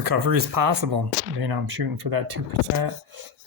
Recovery is possible. I'm shooting for that 2%.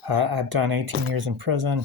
I've done 18 years in prison,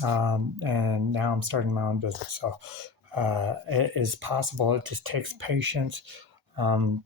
and now I'm starting my own business. So it is possible. It just takes patience. Um,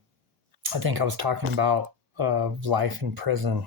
I think I was talking about life in prison.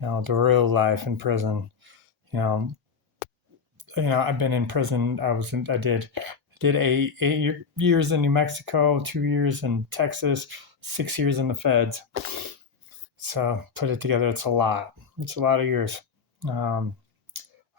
The real life in prison. You know, I've been in prison. I did eight years in New Mexico, 2 years in Texas, 6 years in the feds. So put it together, it's a lot. It's a lot of years. Um,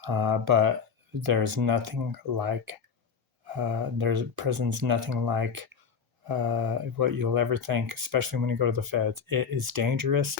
but there's nothing like there's prisons nothing like what you'll ever think, especially when you go to the feds. It is dangerous.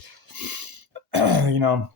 you know,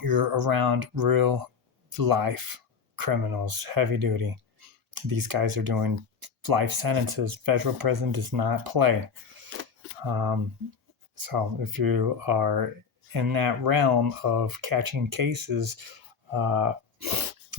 you're around real life criminals, heavy duty. These guys are doing life sentences. Federal prison does not play. Um, so if you are in that realm of catching cases, uh,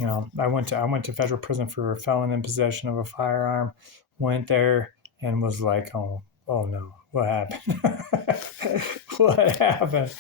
I went to federal prison for a felon in possession of a firearm. Went there and was like, oh no, what happened? What happened?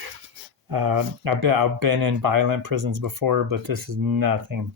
I've been in violent prisons before, but this is nothing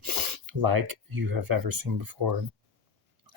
like you have ever seen before.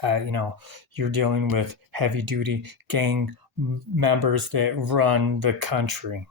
You're dealing with heavy duty gang members that run the country,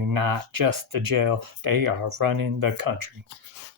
not just the jail. They are running the country.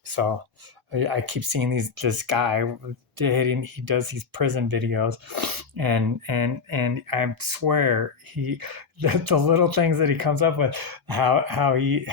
So I keep seeing this guy he does these prison videos, and I swear the little things that he comes up with, how he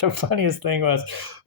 the funniest thing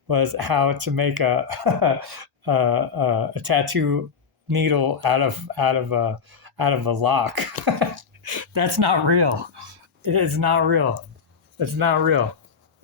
was how to make a tattoo needle out of a lock. That's not real. It is not real. It's not real.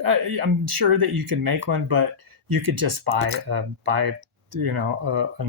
I'm sure that you can make one, but you could just buy an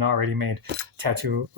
already made tattoo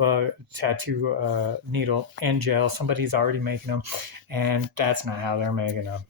needle in jail. Somebody's already making them, and that's not how they're making them.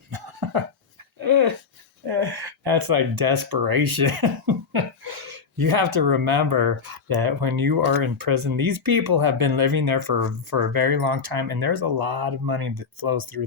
That's like desperation. You have to remember that when you are in prison, these people have been living there for a very long time, and there's a lot of money that flows through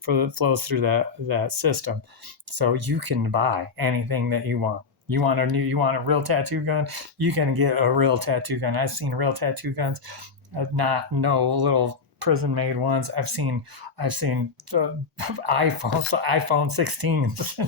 that system. So you can buy anything that you want. You want a real tattoo gun? You can get a real tattoo gun. I've seen real tattoo guns, not no little prison made ones. I've seen the iPhone 16s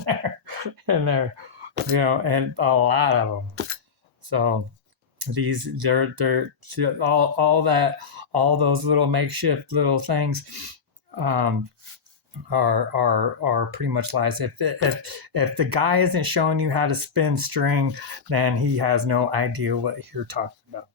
in there, and a lot of them. So they're all those little makeshift little things um, are pretty much lies. If the guy isn't showing you how to spin string, then he has no idea what you're talking about.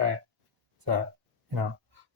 Okay, so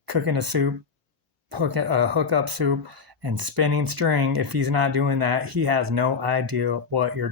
cooking a soup, hook up soup, and spinning string. If he's not doing that, he has no idea what you're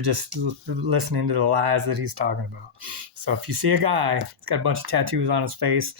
just listening to the lies that he's talking about. So if you see a guy, he's got a bunch of tattoos on his face,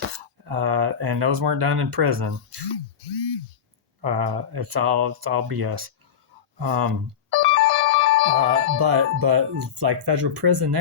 and those weren't done in prison, it's all BS. But like federal prison,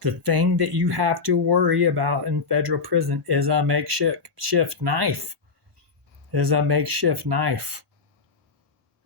the thing that you have to worry about in federal prison is a makeshift knife.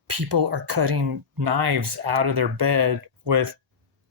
People are cutting knives out of their bed with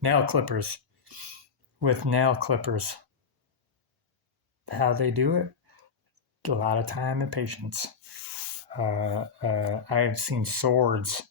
nail clippers. How they do it? A lot of time and patience. I've seen swords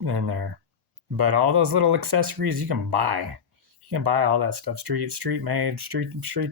in there, but all those little accessories you can buy. You can buy all that stuff. Street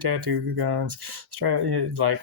tattoo guns. Like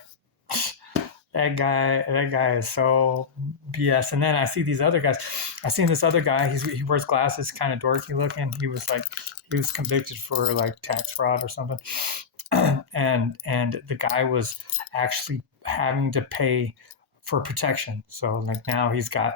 that guy is so BS. And then I see these other guys. I seen this other guy. He wears glasses, kind of dorky looking. He was convicted for like tax fraud or something, and the guy was actually having to pay for protection. So like now he's got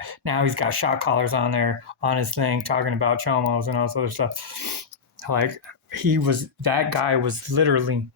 shot collars on there on his thing, talking about chomos and all this other stuff. Like that guy was literally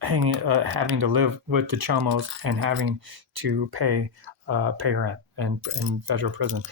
having to live with the chomos and having to pay rent in federal prison.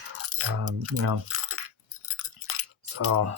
So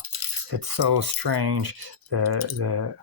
it's so strange the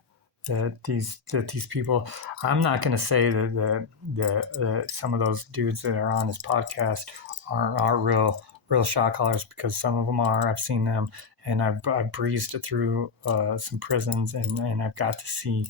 that these people. I'm not going to say that the some of those dudes that are on his podcast are real shot callers, because some of them are. I've seen them, and I've breezed through some prisons, and I've got to see,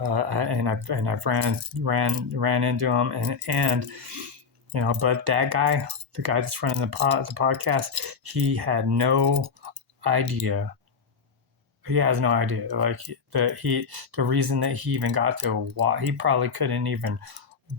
I've ran into them, and but that guy, the guy that's running the podcast, he had no idea. He has no idea. Like the reason that he even got to walk, he probably couldn't even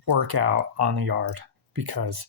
work out on the yard because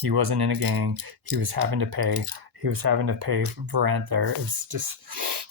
he wasn't in a gang. He was having to pay. He was having to pay for rent there. It's just,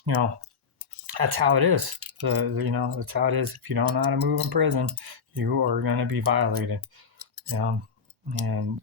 you know, that's how it is. That's how it is. If you don't know how to move in prison, you are going to be violated. You know, and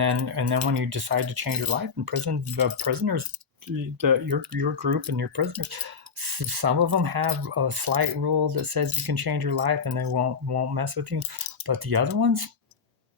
and then when you decide to change your life in prison, the prisoners, your group and your prisoners, some of them have a slight rule that says you can change your life and they won't mess with you, but the other ones,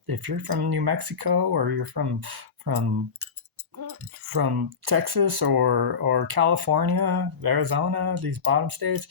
if you're from New Mexico or you're from from Texas or California, Arizona, these bottom states,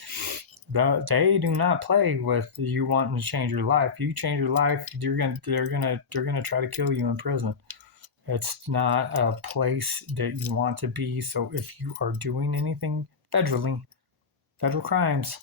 they do not play with you wanting to change your life. You change your life, they're gonna try to kill you in prison. It's not a place that you want to be. So if you are doing anything federal crimes,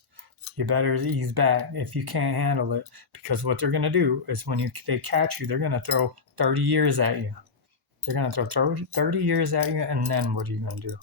you better ease back if you can't handle it. Because what they're gonna do is when they catch you, they're gonna throw 30 years at you. They're gonna throw 30 years at you, and then what are you gonna do?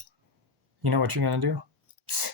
You know what you're gonna do? It's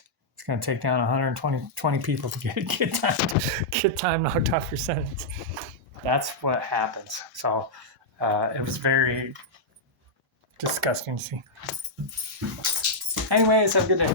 going to take down 120 people to get time knocked off your sentence. That's what happens. So it was very disgusting to see. Anyways, have a good day.